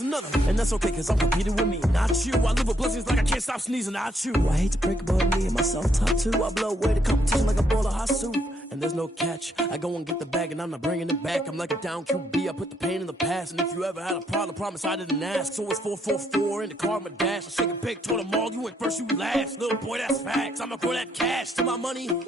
another. And that's okay, cause I'm competing with me, not you. I live with blessings like I can't stop sneezing, not you. I hate to break about me and my self-talk too. I blow away the competition like a bowl of hot soup. And there's no catch. I go and get the bag and I'm not bringing it back. I'm like a down QB, I put the pain in the past. And if you ever had a problem, promise I didn't ask. So it's 444 in the car, my dash. I shake a big, told them all, you went first, you last. Little boy, that's facts. I'ma grow that cash to my money. You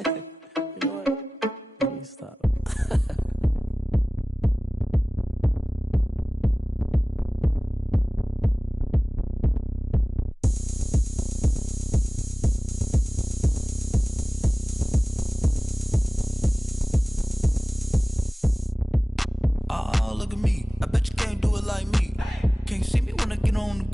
know what? Let me stop.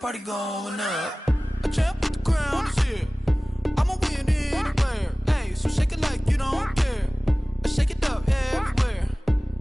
Party going up. A champ with the crown is here. I'ma win anywhere. Hey, so shake it like you don't care. I shake it up everywhere.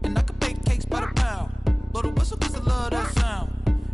And I can bake cakes by the pound. Blow the whistle cause I love that sound.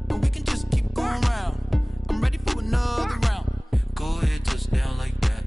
And we can just keep going round. I'm ready for another round. Go ahead, touch down like that.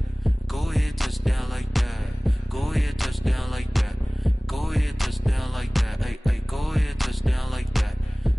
Go ahead, touch down like that. Go ahead, touch down like that. Go ahead, touch down like that. Hey, hey, go ahead, touch down like that.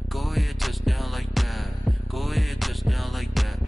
Go ahead, touch down like that. Go ahead, touch down like that.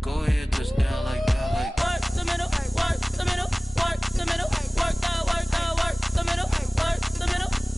Go ahead, touch down like that. Like work the middle, work the middle, work the middle, work the middle, work the middle, work the middle, work the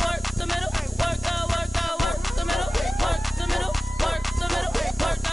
middle, work the middle, work the middle, work the middle,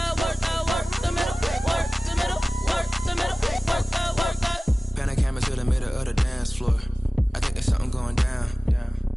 work the middle, work the middle, work the. Pan a camera to the middle of the dance floor. I think there's something going down.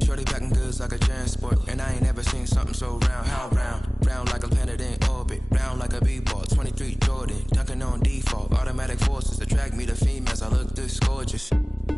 Shorty packing goods like a transport, and I ain't never seen something so round. How round? Round like a planet in orbit, round like a b-ball. 23 Jordan, dunking on default. Automatic forces attract me to females. I look this gorgeous.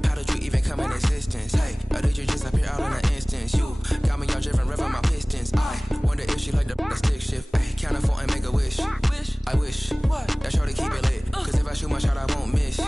How did you even come in existence? Hey, or did you just appear out in an instance? You got me all driven, revving my pistons. I wonder if she like the stick shift. Hey, count it 4 and make a wish. I wish that shorty keep it lit. Cause if I shoot my shot, I won't miss.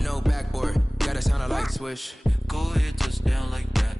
No backboard, gotta sound a light swish. Go ahead, touch down like that.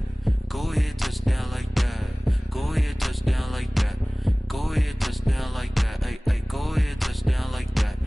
Go ahead, touch down like that. Go ahead, touch down like that. Go ahead, touch down like that. Hey, hey, go ahead, touch down like that.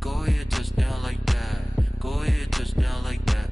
Go ahead, touch down like that. Go ahead, touch down like that.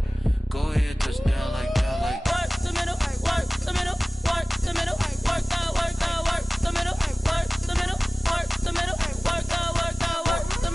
Go ahead, touch down like that. Like work the middle, work the middle, work the middle, work the middle, work the middle, work the middle, work the middle, work the middle, work the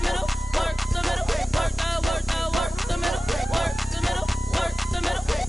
middle, work the middle, work the middle, work the middle, work the middle, work the middle, work the middle.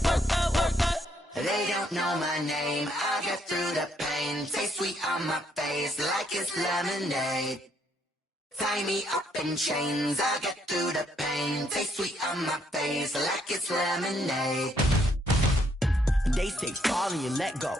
sweet on my face like it's lemonade. Tie me up in chains, I'll get through the pain. Taste sweet on my face like it's lemonade. They say fall and you let go,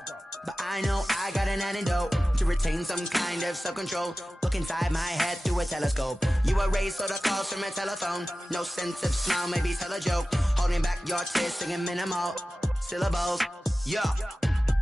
but I know I got an antidote to retain some kind of self-control. Look inside my head through a telescope. You erase all the calls from a telephone. No sense of smile, maybe tell a joke. Holding back your tears, singing minimal syllables. Yo,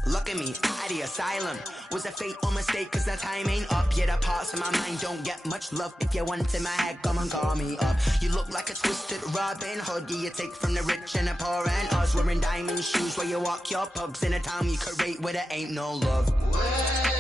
look at me, at the asylum. Was a fate or mistake, cause the time ain't up. Yet the parts of my mind don't get much love. If you want in my head, come and call me up. You look like a twisted Robin Hood. You take from the rich and the poor and us. Wearing diamond shoes where you walk your pugs. In a town you could rate where there ain't no love. Where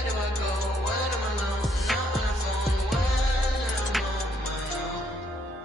do I go? Where do I know? Not on the phone. When I'm on my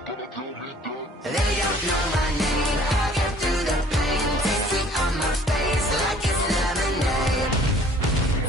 own. They don't know my name. I get through the pain. Taste sweet on my face like it's lemonade.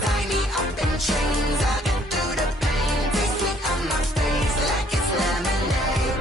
Tie me up in chains. I get through the pain. Taste sweet on my face like it's lemonade.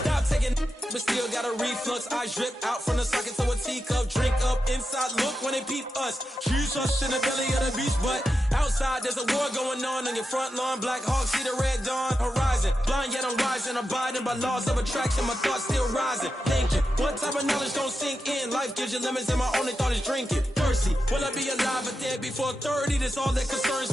Stop taking, but still got a reflux. I drip out from the socket to a teacup. Drink up inside. Look when they peep us. Shoes us in the belly of the beach, but outside there's a war going on your front lawn. Black Hawk see the red dawn horizon. Blind yet I'm rising, abiding by laws of attraction. My thoughts still rising. Thinking, what type of knowledge don't sink in? Life gives you lemons and my only thought is drinking. Thirsty, will I be alive or dead before 30? That's all that concerns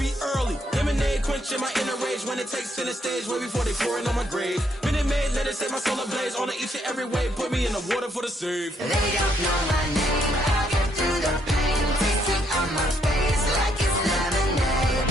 me early. Lemonade quenching my inner rage when it takes center stage way before they pour it on my grave. Minute Maid, let it set my soul ablaze. On each and every way, put me in the water for the save. They don't know my name. I get through the pain. Taste sweet on my face like it's lemonade.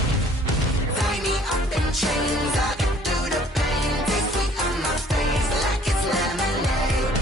Tie me up in chains. I get through the pain. Taste sweet on my face like it's lemonade.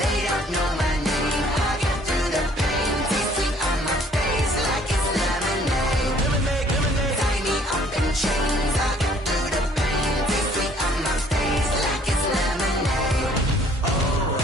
They don't know my name. I get through the pain. Taste sweet on my face like it's lemonade. Lemonade, lemonade. Tie me up in chains. I get through the pain. Taste sweet on my face like it's lemonade. Oh.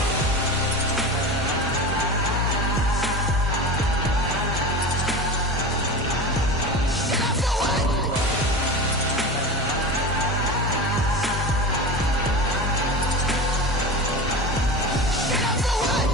Get up for what? Get up for what?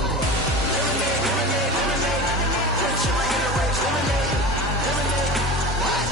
Lemonade, lemonade, lemonade. Quenching my inner rage. Lemonade, lemonade. What?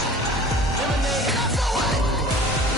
Lemonade. Get up for what?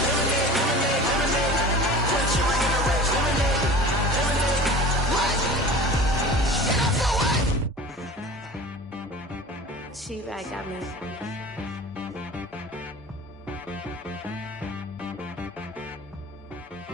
Lemonade, lemonade, lemonade. Quenching my inner rage. Lemonade, lemonade. What? Get up for what? She back got me.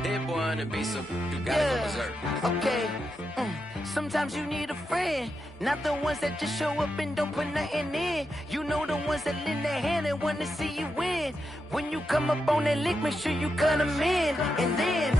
That boy on the beat, so you gotta go berserk. Okay. Sometimes you need a friend, not the ones that just show up and don't put nothing in. You know the ones that lend their hand and want to see you win. When you come up on that lick, make sure you cut them in. And then,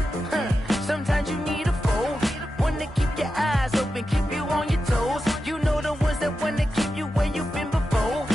sometimes you need a foe, one to keep your eyes open, keep you on your toes. You know the ones that want to keep you where you've been before.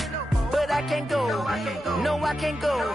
But I can't go, no I can't go.